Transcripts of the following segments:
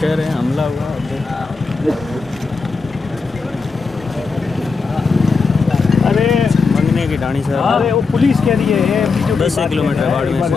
कह रहे हैं हमला हुआ। अरे मंगने की ढाणी सर, अरे वो पुलिस कह रही है 10 किलोमीटर बाड़मेर से।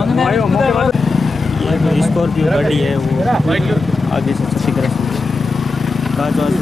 ये स्कॉर्पियो गाड़ी है, वो आगे से छठी तरफ कांच वाच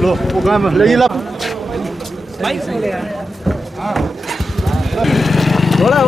लो वो काम ले ला बोला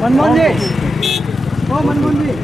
मनमोहन जी, ओ मनमोहन जी।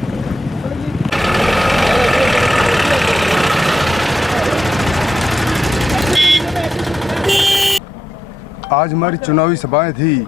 आज हमारी चुनावी सभाएं थी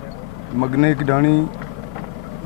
मगने की ढाणी,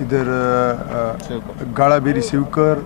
इधर गाड़ाबेरी सेवकर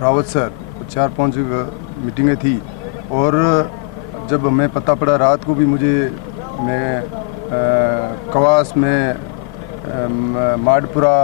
रावतसर, 4-5 मीटिंगें थी। और जब हमें पता पड़ा रात को भी मैं कवास में माडपुरा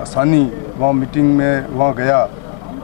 आसानी वहाँ मीटिंग में वहाँ गया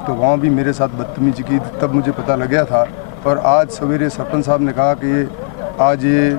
तो वहाँ भी मेरे साथ बदतमीजी की, तब मुझे पता लग गया था। और आज सवेरे सरपंच साहब ने कहा कि आज ये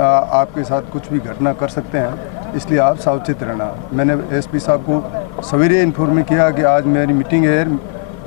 आपके साथ कुछ भी घटना कर सकते हैं, इसलिए आप सावचेत रहना। मैंने एसपी साहब को सवेरे इन्फॉर्म किया कि आज मेरी मीटिंग है,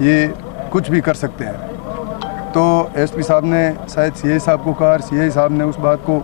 ये कुछ भी कर सकते हैं। तो एसपी साहब ने शायद सीआई साहब को कहा, सीआई साहब ने उस बात को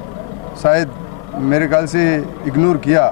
शायद मेरे ख्याल से इग्नोर किया।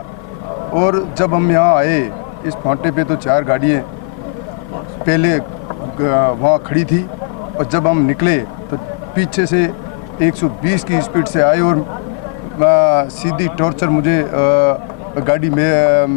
और जब हम यहाँ आए इस फांटे पे तो 4 गाड़ियाँ पहले वहाँ खड़ी थी, और जब हम निकले तो पीछे से 120 की स्पीड से आए और सीधी टॉर्चर मुझे गाड़ी में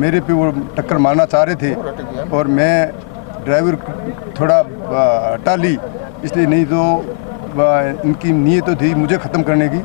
मेरे पे वो टक्कर मारना चाह रहे थे। और मैं ड्राइवर थोड़ा हटा ली, इसलिए नहीं तो इनकी नीयत तो थी मुझे ख़त्म करने की।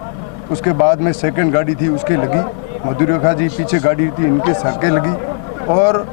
उसके बाद में सेकंड गाड़ी थी उसके लगी, मधुर रेखा जी पीछे गाड़ी थी इनके सर के लगी। और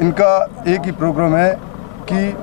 इनका एक ही प्रोग्राम है कि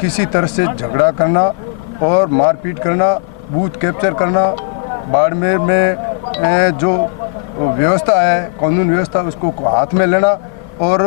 किसी तरह से झगड़ा करना और मारपीट करना, बूथ कैप्चर करना, बाड़मेर में जो व्यवस्था है कानून व्यवस्था उसको हाथ में लेना। और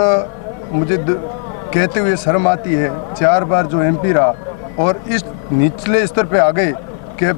मुझे कहते हुए शर्म आती है, 4 बार जो एमपी रहा और इस निचले स्तर पे आ गए कि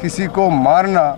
किसी को मारना,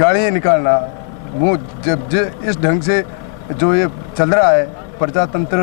गालियाँ निकालना। वो जब इस ढंग से जो ये चल रहा है प्रजातंत्र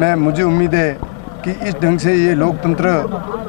में, मुझे उम्मीद है कि इस ढंग से ये लोकतंत्र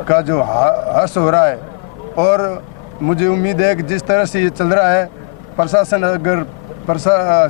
का जो हर्ष हो रहा है। और मुझे उम्मीद है कि जिस तरह से ये चल रहा है, प्रशासन अगर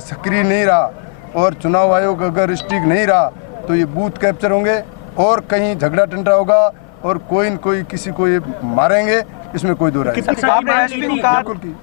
सक्रिय नहीं रहा और चुनाव आयोग अगर स्ट्रिक्ट नहीं रहा तो ये बूथ कैप्चर होंगे और कहीं झगड़ा टंटा होगा और कोई न कोई किसी को ये मारेंगे, इसमें कोई दो राय नहीं।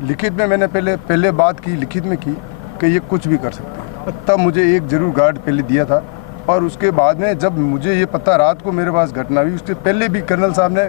लिखित में मैंने पहले बात की, लिखित में की कि ये कुछ भी कर सकते हैं। तब मुझे एक जरूर गार्ड पहले दिया था। और उसके बाद में जब मुझे ये पता रात को मेरे पास घटना हुई, उससे पहले भी कर्नल साहब ने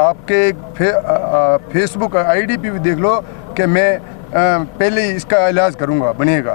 आपके फेसबुक आईडी पे भी देख लो कि मैं पहले ही इसका इलाज करूँगा बनेगा।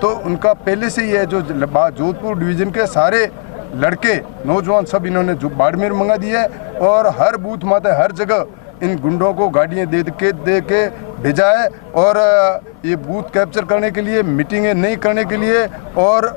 तो उनका पहले से ही है, जो जोधपुर डिवीज़न के सारे लड़के नौजवान सब इन्होंने जो बाड़मेर मंगा दिया है। और हर बूथ माते हर जगह इन गुंडों को गाड़ियाँ दे के भेजा है। और ये बूथ कैप्चर करने के लिए, मीटिंगें नहीं करने के लिए, और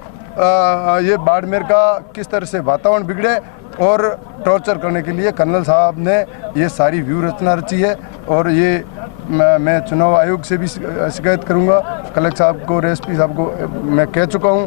ये बाड़मेर का किस तरह से वातावरण बिगड़े और टॉर्चर करने के लिए कर्नल साहब ने ये सारी व्यूह रचना रची है। और ये मैं चुनाव आयोग से भी शिकायत करूंगा, कलेक्टर साहब को और एसपी साहब को मैं कह चुका हूं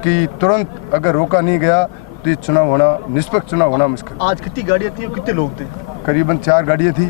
कि तुरंत अगर रोका नहीं गया तो ये चुनाव होना, निष्पक्ष चुनाव होना मुश्किल। आज कितनी गाड़ियाँ थी और कितने लोग थे? करीबन 4 गाड़ियाँ थी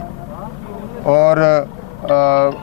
और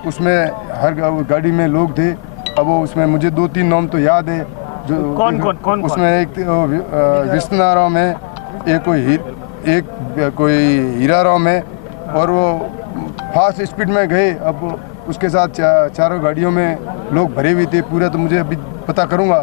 उसमें हर गाड़ी में लोग थे। अब वो उसमें मुझे 2-3 नाम तो याद है। जो कौन उसमें एक विष्णुराव में, एक कोई हीराराव में, और वो फास्ट स्पीड में गए। अब उसके साथ चारों गाड़ियों में लोग भरे हुए थे पूरा, तो मुझे अभी पता करूँगा।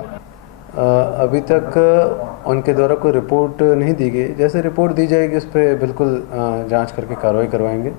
अभी तक उनके द्वारा कोई रिपोर्ट नहीं दी गई। जैसे रिपोर्ट दी जाएगी उस पर बिल्कुल जांच करके कार्रवाई करवाएंगे।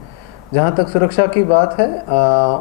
जहां तक सुरक्षा की बात है,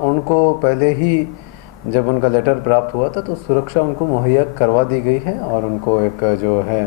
उनको पहले ही जब उनका लेटर प्राप्त हुआ था तो सुरक्षा उनको मुहैया करवा दी गई है और उनको एक जो है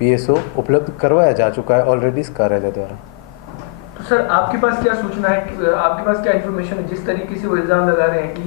PSO उपलब्ध करवाया जा चुका है ऑलरेडी इस कार्यालय द्वारा। सर आपके पास क्या सूचना है, आपके पास क्या इन्फॉर्मेशन है, जिस तरीके से वो इल्ज़ाम लगा रहे हैं कि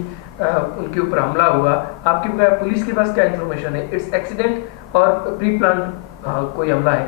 उनके ऊपर हमला हुआ, आपके पुलिस के पास क्या इन्फॉर्मेशन है? इट्स एक्सीडेंट और प्री प्लान कोई हमला है?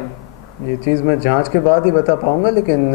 ये चीज़ मैं जांच के बाद ही बता पाऊंगा, लेकिन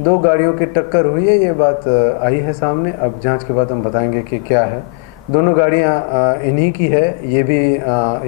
दो गाड़ियों की टक्कर हुई है, ये बात आई है सामने। अब जांच के बाद हम बताएंगे कि क्या है। दोनों गाड़ियाँ इन्हीं की है, ये भी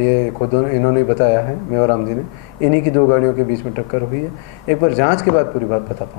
ये खुद इन्होंने बताया है, मेवाराम जी ने, इन्हीं की दो गाड़ियों के बीच में टक्कर हुई है। एक बार जांच के बाद पूरी बात बता पाऊँ।